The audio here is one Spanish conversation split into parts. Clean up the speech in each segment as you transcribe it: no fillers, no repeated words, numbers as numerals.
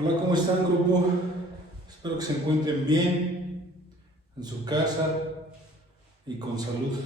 Hola, ¿cómo están, grupo? Espero que se encuentren bien en su casa y con salud.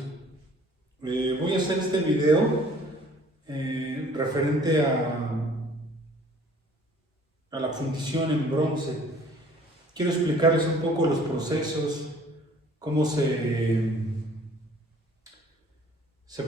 Voy a hacer este video referente a la fundición en bronce. Quiero explicarles un poco los procesos, cómo se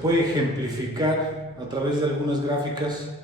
puede ejemplificar a través de algunas gráficas,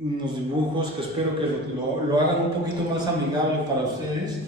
unos dibujos que espero que lo hagan un poquito más amigable para ustedes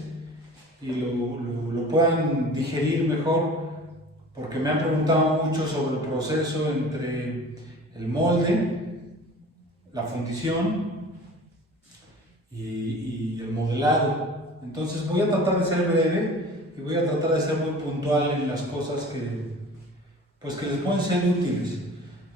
y lo puedan digerir mejor, porque me han preguntado mucho sobre el proceso entre el molde, la fundición y el modelado. Entonces voy a tratar de ser breve y voy a tratar de ser muy puntual en las cosas que les pueden ser útiles.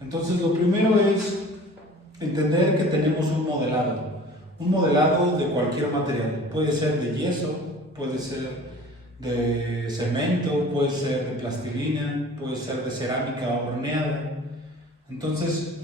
Entonces lo primero es entender que tenemos un modelado de cualquier material. Puede ser de yeso, puede ser de cemento, puede ser de plastilina, puede ser de cerámica horneada. Entonces,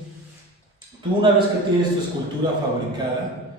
tú una vez que tienes tu escultura fabricada,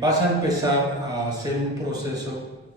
vas a empezar a hacer un proceso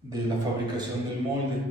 de la fabricación del molde.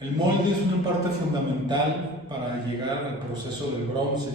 El molde es una parte fundamental para llegar al proceso del bronce,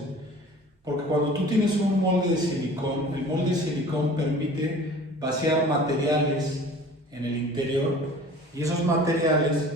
porque cuando tú tienes un molde de silicón, el molde de silicón permite vaciar materiales en el interior, y esos materiales,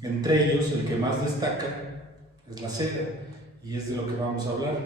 entre ellos el que más destaca es la cera, y es de lo que vamos a hablar.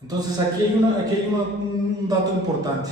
Entonces aquí hay un dato importante,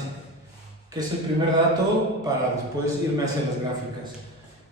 que es el primer dato para después irme hacia las gráficas.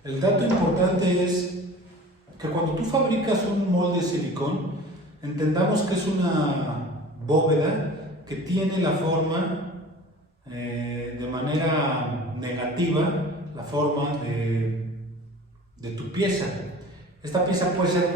El dato importante es que cuando tú fabricas un molde de silicón, entendamos que es una bóveda que tiene la forma, de manera negativa, la forma de tu pieza. Esta pieza puede ser,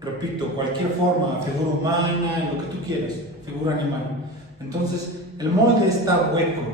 repito, cualquier forma, figura humana, lo que tú quieras, figura animal. Entonces, el molde está hueco.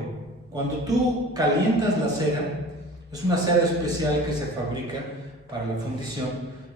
Cuando tú calientas la cera, es una cera especial que se fabrica para la fundición.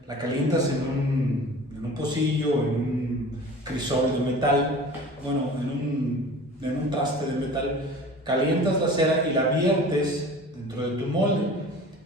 La calientas en un pocillo, en un crisol de metal, bueno, en un traste de metal. Calientas la cera y la viertes dentro de tu molde.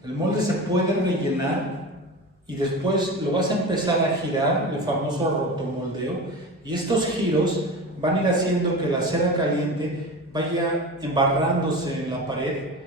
El molde se puede rellenar y después lo vas a empezar a girar, el famoso rotomoldeo, y estos giros van a ir haciendo que la cera caliente vaya embarrándose en la pared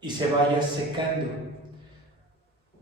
y se vaya secando.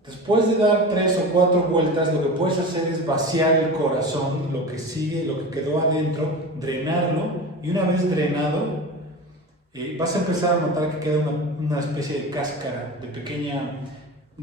Después de dar 3 o 4 vueltas, lo que puedes hacer es vaciar el corazón, lo que sigue, lo que quedó adentro, drenarlo, y una vez drenado, vas a empezar a notar que queda una especie de cáscara, de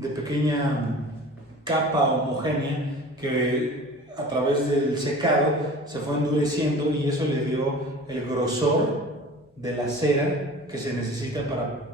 pequeña capa homogénea que a través del secado se fue endureciendo, y eso le dio el grosor de la cera que se necesita para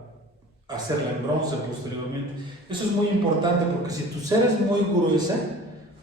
hacerla en bronce posteriormente. Eso es muy importante, porque si tu cera es muy gruesa,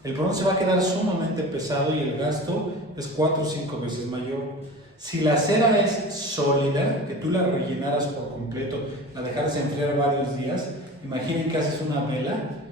el bronce va a quedar sumamente pesado y el gasto es 4 o 5 veces mayor. Si la cera es sólida, que tú la rellenaras por completo, la dejaras enfriar varios días, imaginen que haces una vela,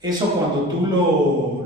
eso cuando tú lo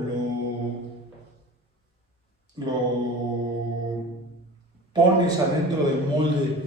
pones adentro del molde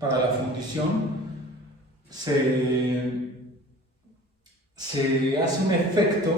para la fundición, se hace un efecto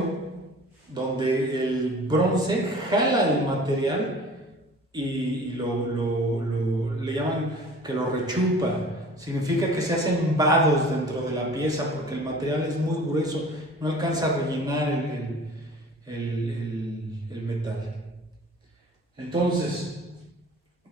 donde el bronce jala el material y le llaman que lo rechupa. Significa que se hacen vados dentro de la pieza, porque el material es muy grueso, no alcanza a rellenar el metal. Entonces,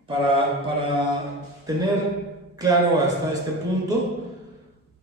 para tener claro hasta este punto,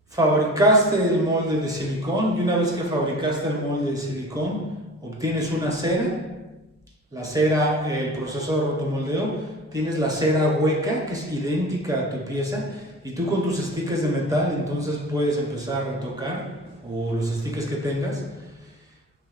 fabricaste el molde de silicón, y una vez que fabricaste el molde de silicón, obtienes una cera. La cera, el proceso de rotomoldeo, tienes la cera hueca, que es idéntica a tu pieza, y tú con tus stickers de metal entonces puedes empezar a retocar, o los stickers que tengas,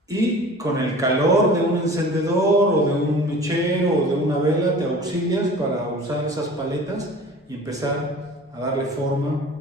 y con el calor de un encendedor o de un mechero o de una vela te auxilias para usar esas paletas y empezar a darle forma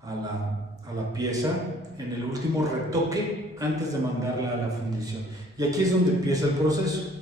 a la pieza en el último retoque antes de mandarla a la fundición. Y aquí es donde empieza el proceso.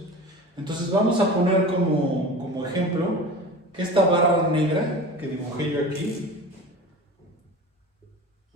Entonces vamos a poner como ejemplo que esta barra negra que dibujé yo aquí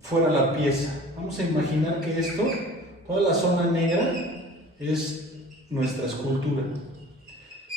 fuera la pieza. Vamos a imaginar que esto, toda la zona negra, es nuestra escultura.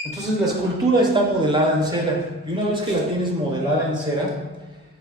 Entonces la escultura está modelada en cera, y una vez que la tienes modelada en cera,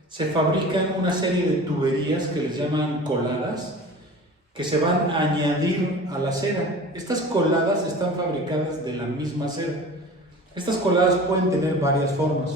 se fabrican una serie de tuberías que les llaman coladas, que se van a añadir a la cera. Estas coladas están fabricadas de la misma cera. Estas coladas pueden tener varias formas.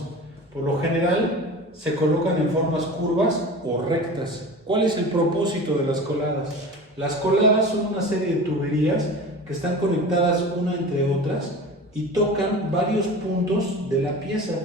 Por lo general se colocan en formas curvas o rectas. ¿Cuál es el propósito de las coladas? Las coladas son una serie de tuberías que están conectadas una entre otras y tocan varios puntos de la pieza.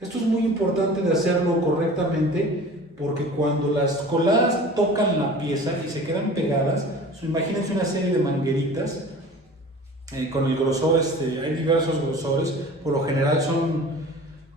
Esto es muy importante de hacerlo correctamente, porque cuando las coladas tocan la pieza y se quedan pegadas, imagínense una serie de mangueritas con el grosor, hay diversos grosores, por lo general son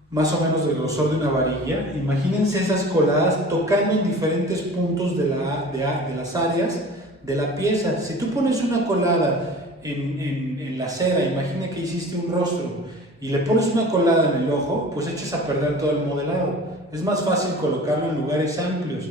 más o menos del grosor de una varilla. Imagínense esas coladas tocando en diferentes puntos de las áreas de la pieza. Si tú pones una colada en la cera, imagina que hiciste un rostro y le pones una colada en el ojo, pues echas a perder todo el modelado. Es más fácil colocarlo en lugares amplios,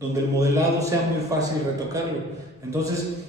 donde el modelado sea muy fácil retocarlo. Entonces,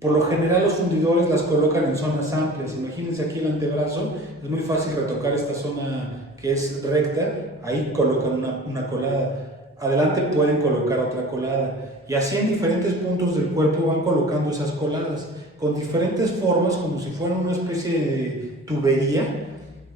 por lo general los fundidores las colocan en zonas amplias. Imagínense aquí el antebrazo, es muy fácil retocar esta zona que es recta, ahí colocan una colada. Adelante pueden colocar otra colada. Y así en diferentes puntos del cuerpo van colocando esas coladas, con diferentes formas, como si fueran una especie de tubería,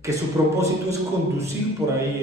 que su propósito es conducir por ahí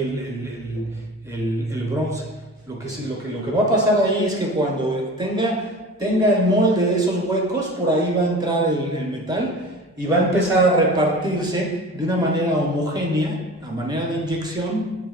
el bronce. Lo que va a pasar ahí es que cuando tenga el molde de esos huecos, por ahí va a entrar el metal y va a empezar a repartirse de una manera homogénea, a manera de inyección.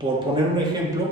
Por poner un ejemplo,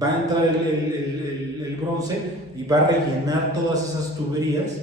va a entrar el bronce y va a rellenar todas esas tuberías,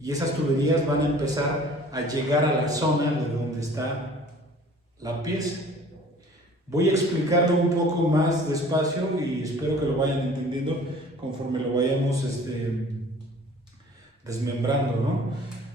y esas tuberías van a empezar a llegar a la zona de donde está la pieza. Voy a explicarlo un poco más despacio y espero que lo vayan entendiendo conforme lo vayamos desmembrando, ¿no?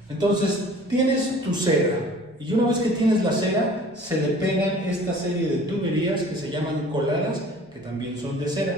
Entonces, tienes tu cera, y una vez que tienes la cera, se le pegan esta serie de tuberías que se llaman coladas, que también son de cera.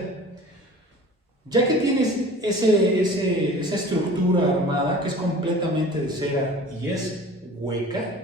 Ya que tienes esa estructura armada, que es completamente de cera y es hueca,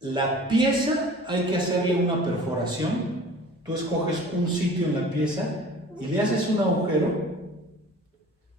la pieza hay que hacerle una perforación. Tú escoges un sitio en la pieza y le haces un agujero.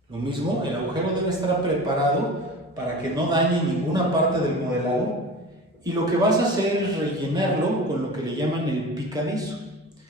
Lo mismo, el agujero debe estar preparado para que no dañe ninguna parte del modelado, y lo que vas a hacer es rellenarlo con lo que le llaman el picadizo.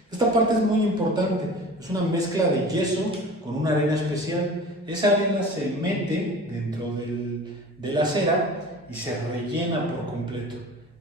Esta parte es muy importante, es una mezcla de yeso con una arena especial. Esa arena se mete dentro de la cera y se rellena por completo.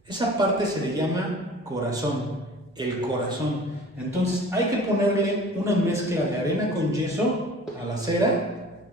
Esa parte se le llama corazón, el corazón. Entonces hay que ponerle una mezcla de arena con yeso a la cera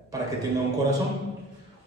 para que tenga un corazón.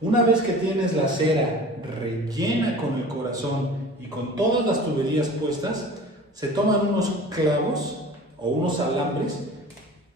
Una vez que tienes la cera rellena con el corazón y con todas las tuberías puestas, se toman unos clavos o unos alambres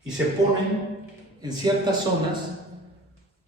y se ponen en ciertas zonas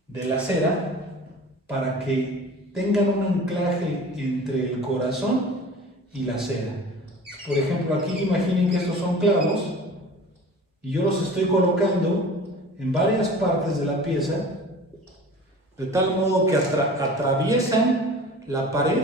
de la cera para que tengan un anclaje entre el corazón y la cera. Por ejemplo, aquí imaginen que estos son clavos y yo los estoy colocando en varias partes de la pieza, de tal modo que atraviesan la pared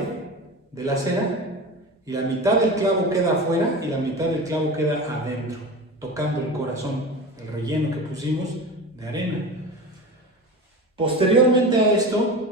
de la cera y la mitad del clavo queda afuera y la mitad del clavo queda adentro, tocando el corazón, el relleno que pusimos de arena. Posteriormente a esto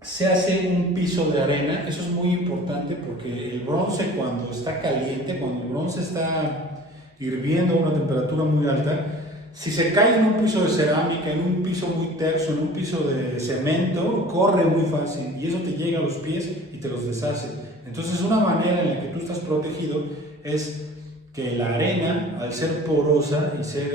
se hace un piso de arena. Eso es muy importante porque el bronce, cuando está caliente, cuando el bronce está hirviendo a una temperatura muy alta, si se cae en un piso de cerámica, en un piso muy terso, en un piso de cemento, corre muy fácil y eso te llega a los pies y te los deshace. Entonces, una manera en la que tú estás protegido es que la arena, al ser porosa y ser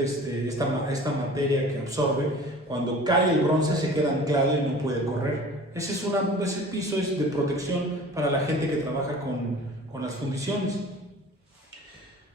esta materia que absorbe, cuando cae el bronce se queda anclado y no puede correr. Ese piso es de protección para la gente que trabaja con las fundiciones.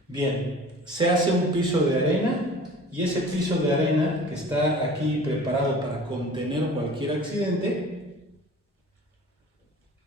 Bien, se hace un piso de arena, y ese piso de arena que está aquí preparado para contener cualquier accidente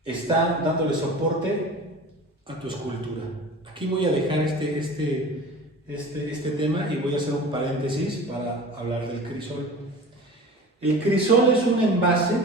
está dándole soporte a tu escultura. Aquí voy a dejar este tema y voy a hacer un paréntesis para hablar del crisol. El crisol es un envase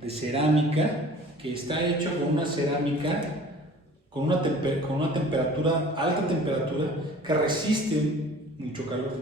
de cerámica que está hecho con una cerámica con una temperatura, alta temperatura, que resiste mucho calor.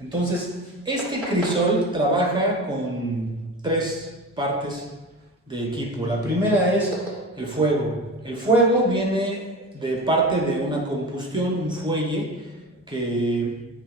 Entonces, este crisol trabaja con 3 partes de equipo. La primera es el fuego. El fuego viene de parte de una combustión, un fuelle que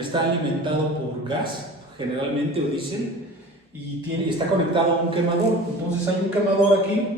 está alimentado por gas, generalmente, o diésel, y está conectado a un quemador. Entonces hay un quemador aquí,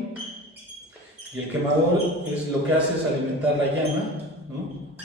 y el quemador es lo que hace es alimentar la llama, ¿no?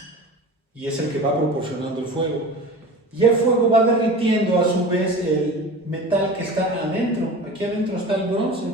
Y es el que va proporcionando el fuego. Y el fuego va derritiendo a su vez el metal que está adentro. Aquí adentro está el bronce.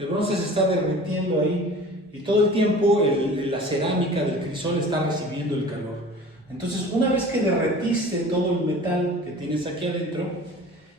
El bronce se está derritiendo ahí. Y todo el tiempo la cerámica del crisol está recibiendo el calor. Entonces, una vez que derretiste todo el metal que tienes aquí adentro,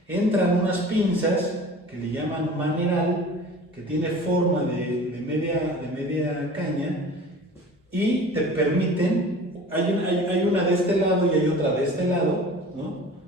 entran unas pinzas que le llaman maneral, que tiene forma de media caña, y te permiten, hay una de este lado y hay otra de este lado, ¿no?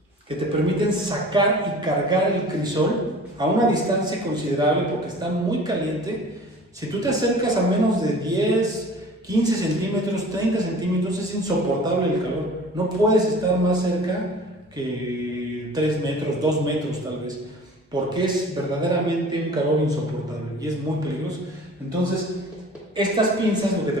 Que te permiten sacar y cargar el crisol a una distancia considerable porque está muy caliente. Si tú te acercas a menos de 10, 15 centímetros, 30 centímetros, es insoportable el calor. No puedes estar más cerca que 3 metros, 2 metros tal vez, porque es verdaderamente un calor insoportable y es muy peligroso. Entonces, estas pinzas lo que te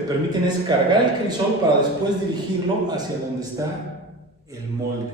permiten es cargar el crisol para después dirigirlo hacia donde está el molde.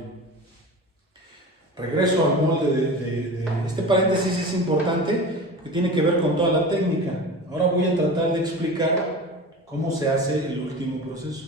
Regreso al molde este paréntesis es importante porque tiene que ver con toda la técnica. Ahora voy a tratar de explicar cómo se hace el último proceso.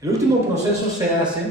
El último proceso se hace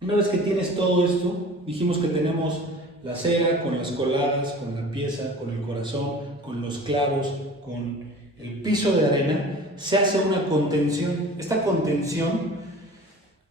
una vez que tienes todo esto. Dijimos que tenemos la cera con las coladas, con la pieza, con el corazón, con los clavos, con el piso de arena. Se hace una contención. Esta contención,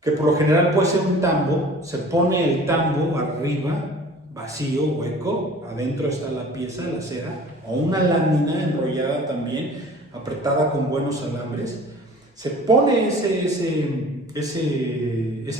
que por lo general puede ser un tambo, se pone el tambo arriba, vacío, hueco, adentro está la pieza, la cera, o una lámina enrollada también, apretada con buenos alambres. Se pone ese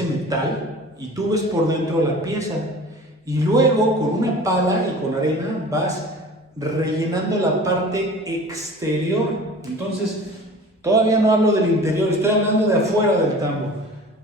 metal y tú ves por dentro la pieza, y luego con una pala y con arena vas rellenando la parte exterior. Entonces, todavía no hablo del interior, estoy hablando de afuera del tambo.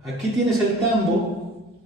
Aquí tienes el tambo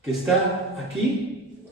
que está aquí,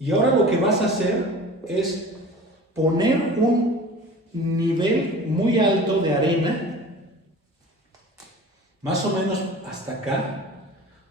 y ahora lo que vas a hacer es poner un nivel muy alto de arena, más o menos hasta acá.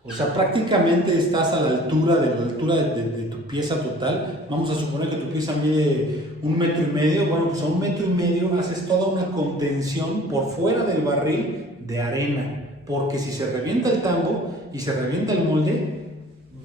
O sea, prácticamente estás a la altura de tu pieza total. Vamos a suponer que tu pieza mide 1,5 metros. Bueno, pues a 1,5 metros haces toda una contención por fuera del barril de arena. Porque si se revienta el tambo y se revienta el molde,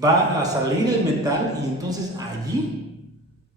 va a salir el metal y entonces allí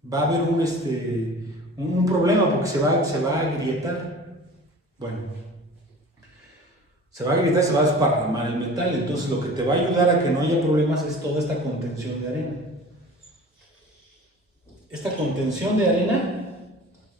va a haber un problema porque se va a agrietar. Bueno, se va a agrietar, se va a desparramar el metal. Entonces lo que te va a ayudar a que no haya problemas es toda esta contención de arena. Esta contención de arena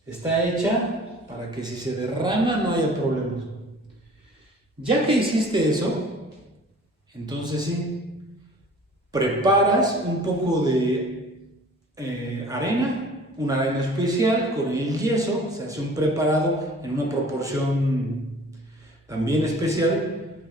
está hecha para que si se derrama no haya problemas. Ya que hiciste eso, entonces sí, preparas un poco de arena, una arena especial con el yeso, se hace un preparado en una proporción también especial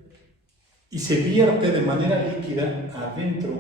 y se vierte de manera líquida adentro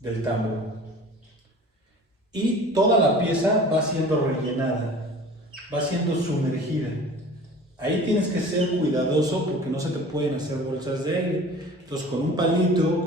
del tambo. Y toda la pieza va siendo rellenada, va siendo sumergida. Ahí tienes que ser cuidadoso porque no se te pueden hacer bolsas de aire. Entonces, con un palito,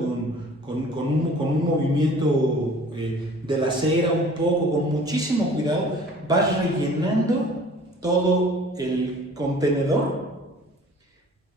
con un movimiento de la cera un poco, con muchísimo cuidado, vas rellenando todo el contenedor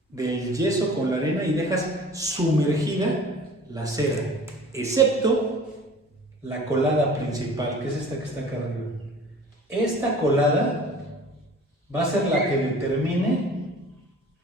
del yeso con la arena y dejas sumergida la cera, excepto la colada principal, que es esta que está acá arriba. Esta colada va a ser la que determine,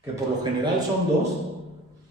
que por lo general son 2,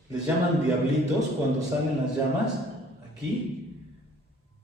les llaman diablitos cuando salen las llamas, aquí.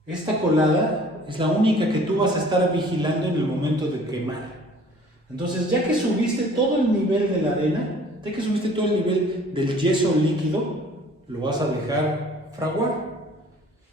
Esta colada es la única que tú vas a estar vigilando en el momento de quemar. Entonces, ya que subiste todo el nivel de la arena, ya que subiste todo el nivel del yeso líquido, lo vas a dejar fraguar.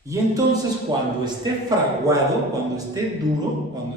Y entonces cuando esté fraguado, cuando esté duro, cuando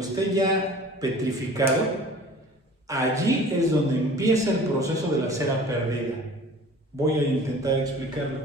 esté ya petrificado, allí es donde empieza el proceso de la cera perdida. Voy a intentar explicarlo.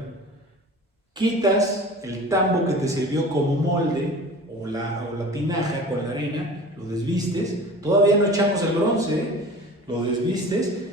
Quitas el tambo que te sirvió como molde o la tinaja con la arena, lo desvistes, todavía no echamos el bronce, lo desvistes,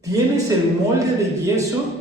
tienes el molde de yeso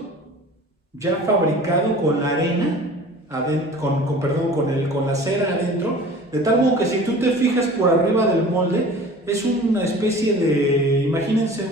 ya fabricado con la arena, con la cera adentro, de tal modo que si tú te fijas por arriba del molde, es una especie de, imagínense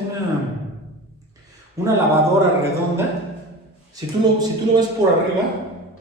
una lavadora redonda. Si tú lo ves por arriba,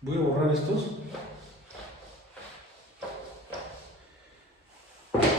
voy a borrar estos.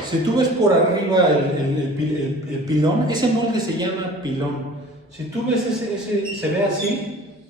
Si tú ves por arriba el pilón, ese molde se llama pilón. Si tú ves se ve así,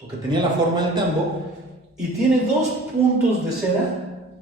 porque tenía la forma del tambo, y tiene dos puntos de cera,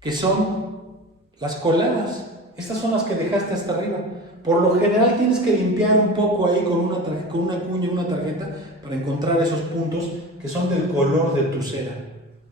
que son las coladas. Estas son las que dejaste hasta arriba. Por lo general tienes que limpiar un poco ahí con una cuña, una tarjeta, para encontrar esos puntos que son del color de tu cera.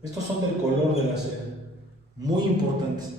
Estos son del color de la cera. Muy importantes.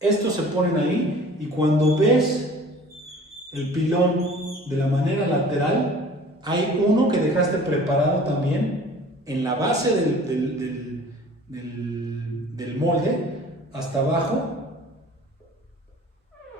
Estos se ponen ahí, y cuando ves el pilón de la manera lateral, hay uno que dejaste preparado también en la base del molde hasta abajo.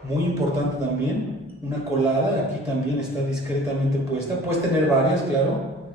Muy importante también, una colada, aquí también está discretamente puesta. Puedes tener varias, claro,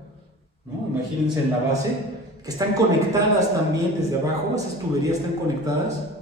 ¿no? Imagínense en la base, que están conectadas también desde abajo. Esas tuberías están conectadas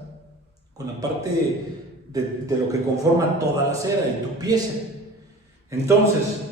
con la parte de lo que conforma toda la cera y tu pieza. Entonces,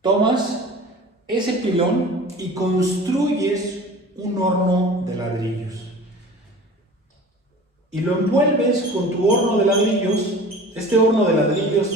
tomas ese pilón y construyes un horno de ladrillos. Y lo envuelves con tu horno de ladrillos. Este horno de ladrillos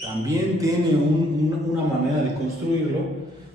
también tiene una manera de construirlo,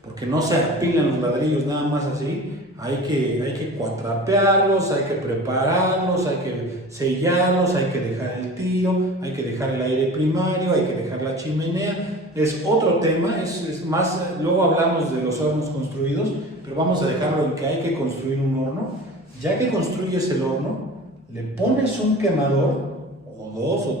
porque no se apilan los ladrillos nada más así. Hay que cuatrapearlos, hay que prepararlos, hay que sellarlos, hay que dejar el tiro, hay que dejar el aire primario, hay que dejar la chimenea. Es otro tema, es más, luego hablamos de los hornos construidos, pero vamos a dejarlo en que hay que construir un horno. Ya que construyes el horno, le pones un quemador, o dos o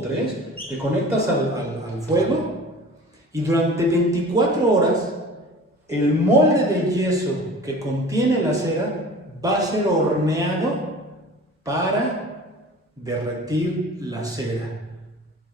tres, te conectas al fuego, y durante 24 horas el molde de yeso que contiene la cera va a ser horneado para derretir la cera.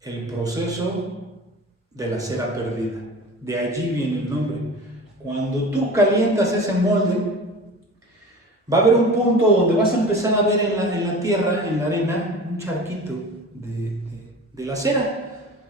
El proceso de la cera perdida. De allí viene el nombre. Cuando tú calientas ese molde, va a haber un punto donde vas a empezar a ver en la tierra, en la arena, un charquito de la cera.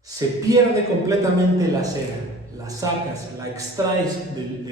Se pierde completamente la cera. La sacas, la extraes del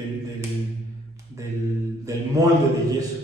molde de yeso.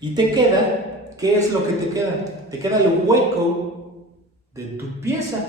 Y te queda, ¿qué es lo que te queda? Te queda el hueco de tu pieza.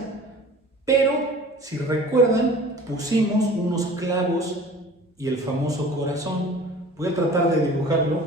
Pero, si recuerdan, pusimos unos clavos y el famoso corazón. Voy a tratar de dibujarlo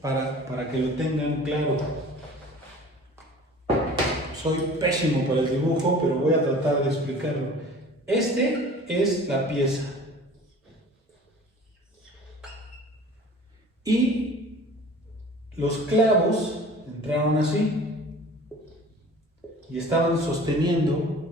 para que lo tengan claro. Soy pésimo para el dibujo, pero voy a tratar de explicarlo. Este es la pieza. Y los clavos entraron así y estaban sosteniendo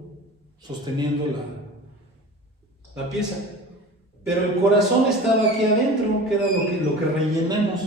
la pieza. Pero el corazón estaba aquí adentro, que era lo que rellenamos.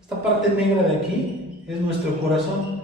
Esta parte negra de aquí es nuestro corazón.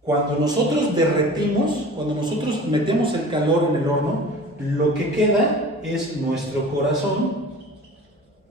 Cuando nosotros derretimos, cuando nosotros metemos el calor en el horno, lo que queda es nuestro corazón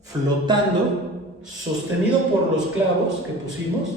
flotando, sostenido por los clavos que pusimos,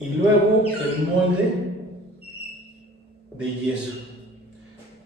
y luego el molde de yeso.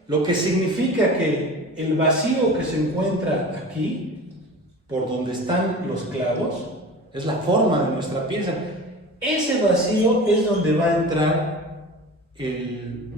Lo que significa que el vacío que se encuentra aquí, por donde están los clavos, es la forma de nuestra pieza. Ese vacío es donde va a entrar el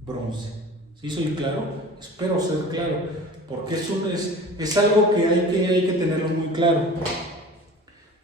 bronce. ¿Sí soy claro? Espero ser claro, porque es algo que hay que tenerlo muy claro.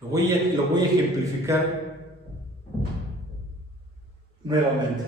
Lo voy a ejemplificar nuevamente.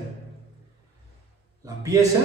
La pieza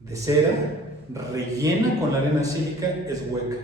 de cera rellena con la arena sílica es hueca.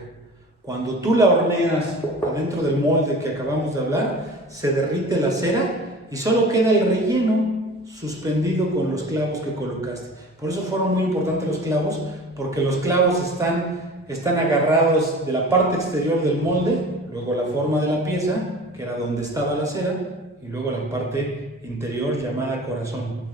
Cuando tú la horneas adentro del molde que acabamos de hablar, se derrite la cera y solo queda el relleno suspendido con los clavos que colocaste. Por eso fueron muy importantes los clavos, porque los clavos están agarrados de la parte exterior del molde, luego la forma de la pieza, que era donde estaba la cera, y luego la parte interior llamada corazón.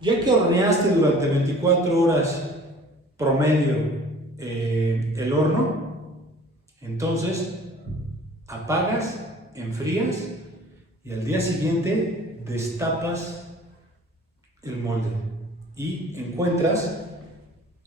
Ya que horneaste durante 24 horas promedio el horno, entonces apagas, enfrías y al día siguiente destapas el molde y encuentras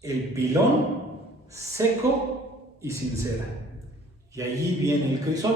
el pilón seco y sin cera. Y allí viene el crisol.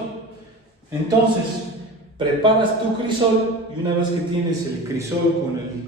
Entonces, preparas tu crisol y una vez que tienes el crisol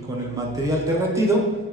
con el material derretido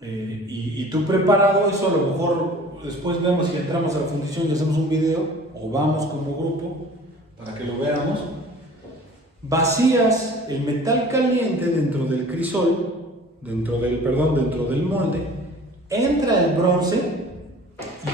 y tú preparado, eso a lo mejor después vemos si entramos a la fundición y hacemos un video o vamos como grupo para que lo veamos. Vacías el metal caliente dentro del crisol, dentro del molde, entra el bronce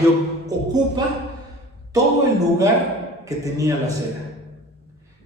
y ocupa todo el lugar que tenía la cera.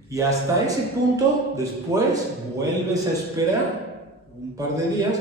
Y hasta ese punto, después vuelves a esperar un par de días,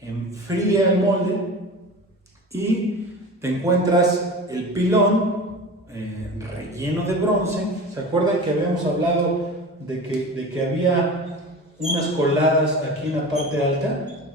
enfría el molde y te encuentras el pilón relleno de bronce. ¿Se acuerdan que habíamos hablado de que había unas coladas aquí en la parte alta?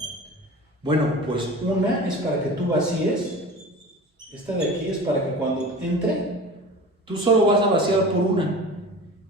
Bueno, pues una es para que tú vacíes, esta de aquí es para que cuando entre, tú solo vas a vaciar por una.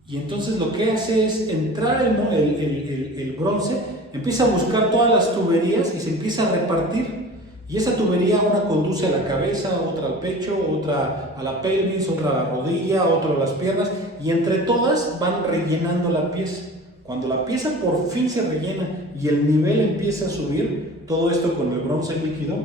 Y entonces lo que hace es entrar el bronce, empieza a buscar todas las tuberías y se empieza a repartir. Y esa tubería, una conduce a la cabeza, otra al pecho, otra a la pelvis, otra a la rodilla, otra a las piernas. Y entre todas van rellenando la pieza. Cuando la pieza por fin se rellena y el nivel empieza a subir, todo esto con el bronce líquido,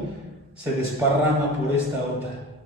se desparrama por esta otra.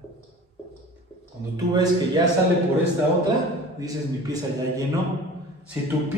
Cuando tú ves que ya sale por esta otra, dices, mi pieza ya llenó. Si tu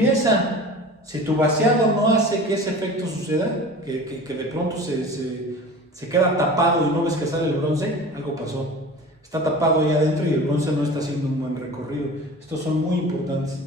vaciado no hace que ese efecto suceda, que de pronto se queda tapado y no ves que sale el bronce, algo pasó. Está tapado ahí adentro y el bronce no está haciendo un buen recorrido. Estos son muy importantes.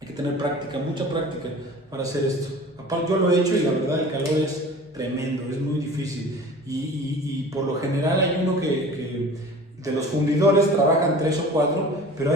Hay que tener práctica, mucha práctica para hacer esto. Aparte, yo lo he hecho y la verdad el calor es tremendo, es muy difícil. Y por lo general hay uno que de los fundidores trabajan 3 o 4, pero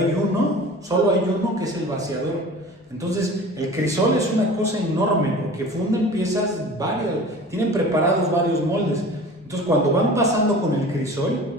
solo hay uno que es el vaciador. Entonces el crisol es una cosa enorme porque funden piezas varias, tienen preparados varios moldes. Entonces cuando van pasando con el crisol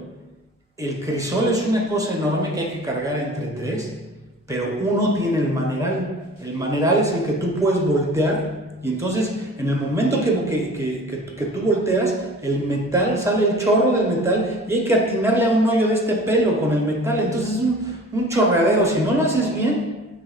es una cosa enorme que hay que cargar entre 3, pero uno tiene el maneral. El maneral es el que tú puedes voltear y entonces en el momento que tú volteas, el metal, sale el chorro del metal y hay que atinarle a un hoyo de este pelo con el metal. Entonces es un chorreadero. Si no lo haces bien,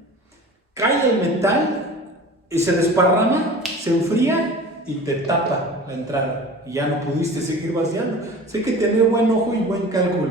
cae el metal y se desparrama, se enfría y te tapa la entrada y ya no pudiste seguir vaciando. Hay que tener buen ojo y buen cálculo,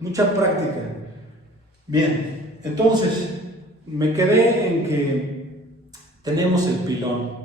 mucha práctica. Bien, entonces me quedé en que tenemos el pilón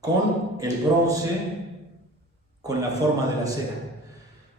con el bronce, con la forma de la cera.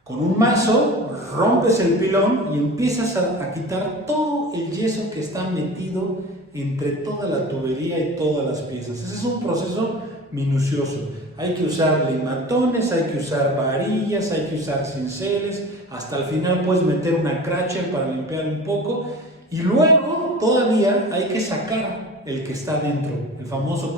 Con un mazo rompes el pilón y empiezas a quitar todo el yeso que está metido entre toda la tubería y todas las piezas. Ese es un proceso minucioso. Hay que usar limatones, hay que usar varillas, hay que usar cinceles. Hasta el final puedes meter una Cracher para limpiar un poco. Y luego todavía hay que sacar el que está dentro, el famoso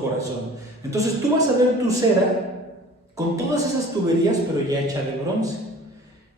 corazón. Entonces tú vas a ver tu cera con todas esas tuberías, pero ya hecha de bronce.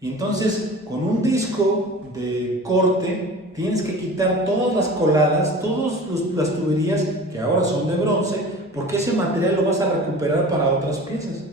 Y entonces con un disco de corte tienes que quitar todas las coladas, todas las tuberías que ahora son de bronce, porque ese material lo vas a recuperar para otras piezas.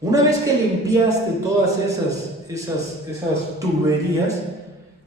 Una vez que limpiaste todas esas tuberías,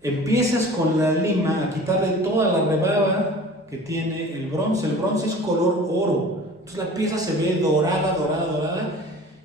empiezas con la lima a quitarle toda la rebaba que tiene el bronce. El bronce es color oro, entonces la pieza se ve dorada,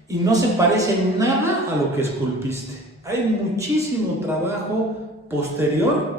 y no se parece en nada a lo que esculpiste. Hay muchísimo trabajo posterior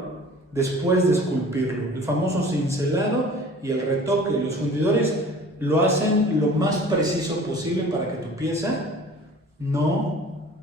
después de esculpirlo. El famoso cincelado y el retoque. Los fundidores lo hacen lo más preciso posible para que tu pieza no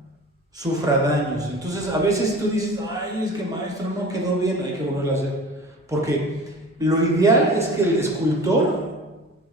sufra daños. Entonces a veces tú dices, ay, es que maestro no quedó bien, hay que volverlo a hacer. Porque lo ideal es que el escultor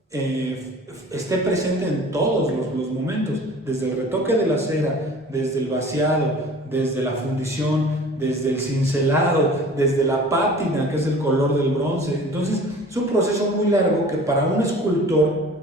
esté presente en todos los momentos, desde el retoque de la cera, desde el vaciado, desde la fundición, desde el cincelado, desde la pátina, que es el color del bronce. Entonces es un proceso muy largo que para un escultor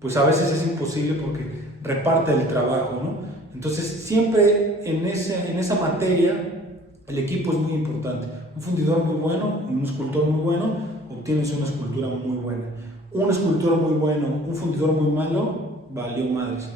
pues a veces es imposible porque reparte el trabajo, ¿no? Entonces siempre en esa materia el equipo es muy importante. Un fundidor muy bueno, un escultor muy bueno, obtienes una escultura muy buena. Un escultor muy bueno, un fundidor muy malo, valió madres.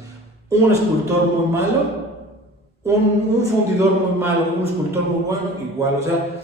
Un escultor muy malo, un fundidor muy malo, un escultor muy bueno, igual. O sea,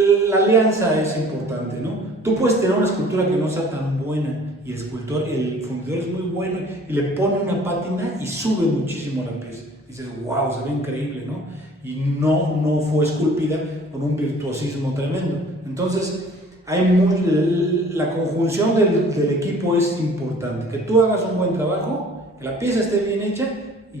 la alianza es importante, ¿no? Tú puedes tener una escultura que no sea tan buena y el fundidor es muy bueno y le pone una pátina y sube muchísimo la pieza. Dices, wow, se ve increíble, ¿no? Y no fue esculpida con un virtuosismo tremendo. Entonces, la conjunción del equipo es importante. Que tú hagas un buen trabajo, que la pieza esté bien hecha y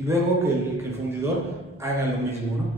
luego que el fundidor haga lo mismo, ¿no?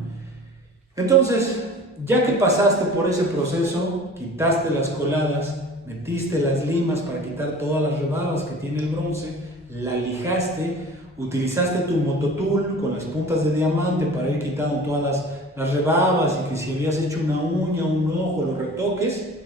Entonces, ya que pasaste por ese proceso, quitaste las coladas, metiste las limas para quitar todas las rebabas que tiene el bronce, la lijaste, utilizaste tu mototool con las puntas de diamante para ir quitando todas las rebabas y que si habías hecho una uña, un ojo, los retoques,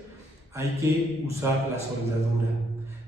hay que usar la soldadura.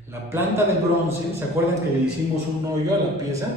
La planta de bronce, ¿se acuerdan que le hicimos un hoyo a la pieza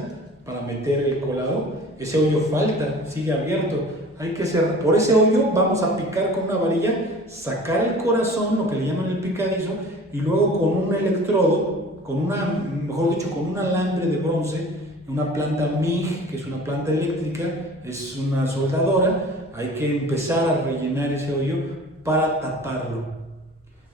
para meter el colado? Ese hoyo falta, sigue abierto. Hay que cerrar. Por ese hoyo vamos a picar con una varilla, sacar el corazón, lo que le llaman el picadizo, y luego con un electrodo, con un alambre de bronce, una planta MIG, que es una planta eléctrica, es una soldadora, hay que empezar a rellenar ese hoyo para taparlo.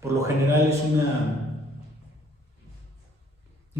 Por lo general es una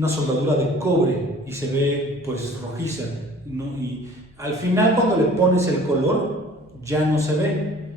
soldadura de cobre y se ve pues rojiza, ¿no? Y al final cuando le pones el color ya no se ve,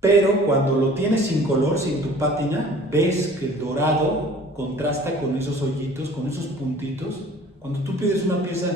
pero cuando lo tienes sin color, sin tu pátina, ves que el dorado contrasta con esos hoyitos, con esos puntitos. Cuando tú pides una pieza,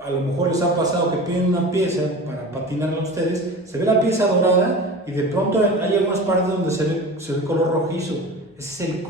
a lo mejor les ha pasado que piden una pieza para patinarla a ustedes, se ve la pieza dorada y de pronto hay algunas partes donde se ve color rojizo. Ese es el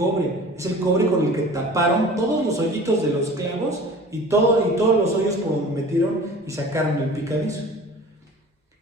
cobre con el que taparon todos los hoyitos de los clavos y todos los hoyos por donde metieron y sacaron el picadizo.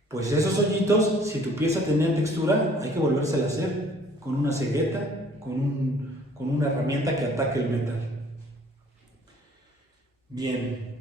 Pues esos hoyitos, si tu pieza tenía textura, hay que volvérsela a hacer con una cegueta, con una herramienta que ataque el metal. Bien,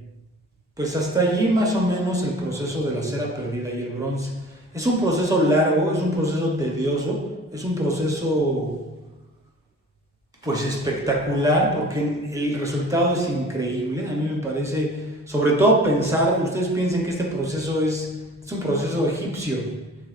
pues hasta allí más o menos el proceso de la cera perdida y el bronce. Es un proceso largo, es un proceso tedioso, es un proceso pues espectacular porque el resultado es increíble. A mí me parece, sobre todo ustedes piensen que este proceso es un proceso egipcio,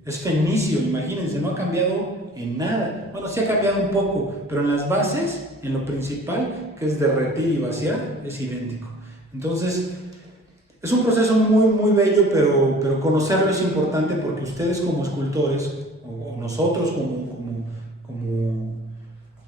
es fenicio, imagínense, no ha cambiado en nada. Bueno, sí ha cambiado un poco, pero en las bases, en lo principal, que es derretir y vaciar, es idéntico. Entonces, es un proceso muy, muy bello, pero conocerlo es importante porque ustedes como escultores, o nosotros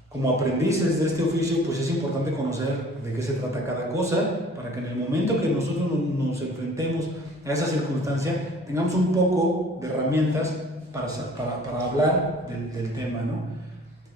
como aprendices de este oficio, pues es importante conocer de qué se trata cada cosa, para que en el momento que nosotros nos enfrentemos a esa circunstancia, tengamos un poco de herramientas para hablar del tema, ¿no?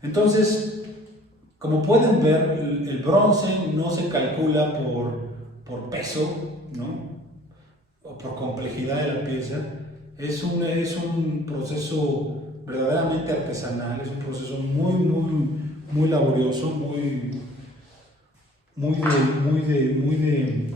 Entonces, como pueden ver, el bronce no se calcula por peso, ¿no? O por complejidad de la pieza. Es un proceso verdaderamente artesanal, es un proceso muy, muy, muy laborioso, muy de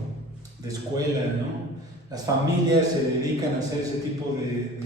escuela, ¿no? Las familias se dedican a hacer ese tipo de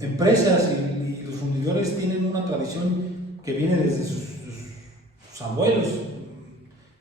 empresas y los fundidores tienen una tradición que viene desde sus abuelos.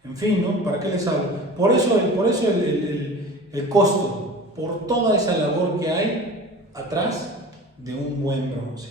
En fin, ¿no? ¿Para qué les hablo? Por eso el costo, por toda esa labor que hay atrás de un buen bronce.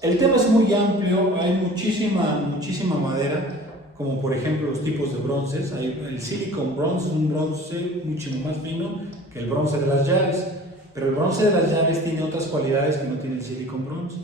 El tema es muy amplio, hay muchísima madera, como por ejemplo los tipos de bronces. El silicon bronze es un bronce muchísimo más fino que el bronce de las llaves, pero el bronce de las llaves tiene otras cualidades que no tiene el silicon bronze.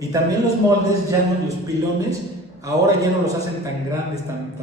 y también los moldes, ya no, los pilones, ahora ya no los hacen tan grandes, tan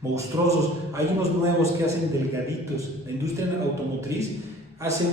monstruosos. Hay unos nuevos que hacen delgaditos. La industria automotriz hace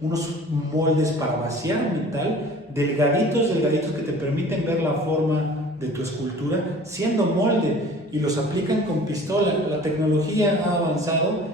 unos moldes para vaciar metal, delgaditos que te permiten ver la forma de tu escultura siendo molde, y los aplican con pistola. La tecnología ha avanzado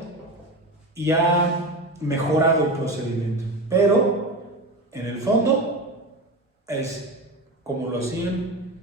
y ha mejorado el procedimiento, pero en el fondo es como lo hacían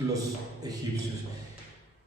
los egipcios.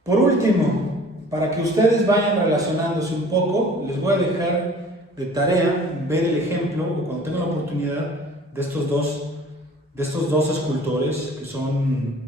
Por último, para que ustedes vayan relacionándose un poco, les voy a dejar de tarea ver el ejemplo, o cuando tengan la oportunidad, de estos dos escultores que son,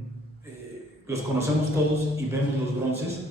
los conocemos todos y vemos los bronces.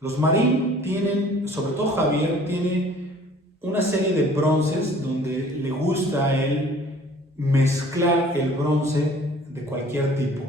Los Marín tienen, sobre todo Javier, tiene una serie de bronces donde le gusta a él mezclar el bronce de cualquier tipo,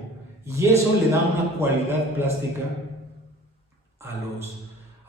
y eso le da una cualidad plástica a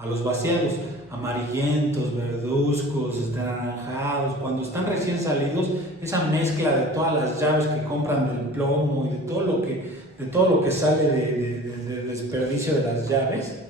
los vaciados, amarillentos, verduzcos, anaranjados. Cuando están recién salidos, esa mezcla de todas las llaves que compran del plomo y de todo lo que sale del desperdicio de las llaves,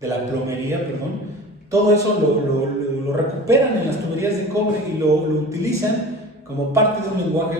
de la plomería, perdón, todo eso lo recuperan en las tuberías de cobre y lo utilizan como parte de un lenguaje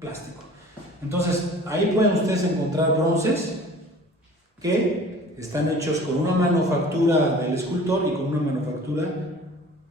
plástico. Entonces, ahí pueden ustedes encontrar bronces que están hechos con una manufactura del escultor y con una manufactura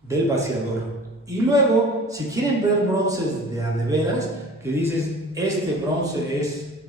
del vaciador. Y luego, si quieren ver bronces de a de veras, que dices, este bronce es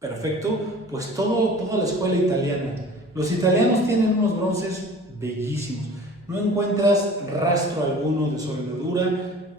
perfecto, pues toda la escuela italiana. Los italianos tienen unos bronces bellísimos. No encuentras rastro alguno de soldadura,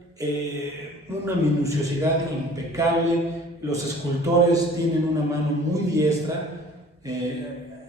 una minuciosidad impecable. Los escultores tienen una mano muy diestra.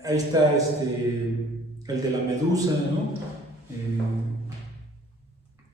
Ahí está el de la Medusa, ¿no?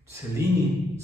Cellini.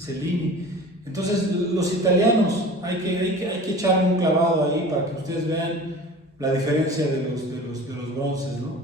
Entonces, los italianos, hay que echarle un clavado ahí para que ustedes vean la diferencia de los bronces, ¿no?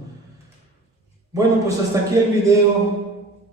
Bueno, pues hasta aquí el video,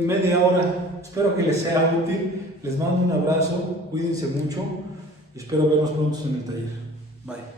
media hora. Espero que les sea útil. Les mando un abrazo, cuídense mucho y espero vernos pronto en el taller. Bye.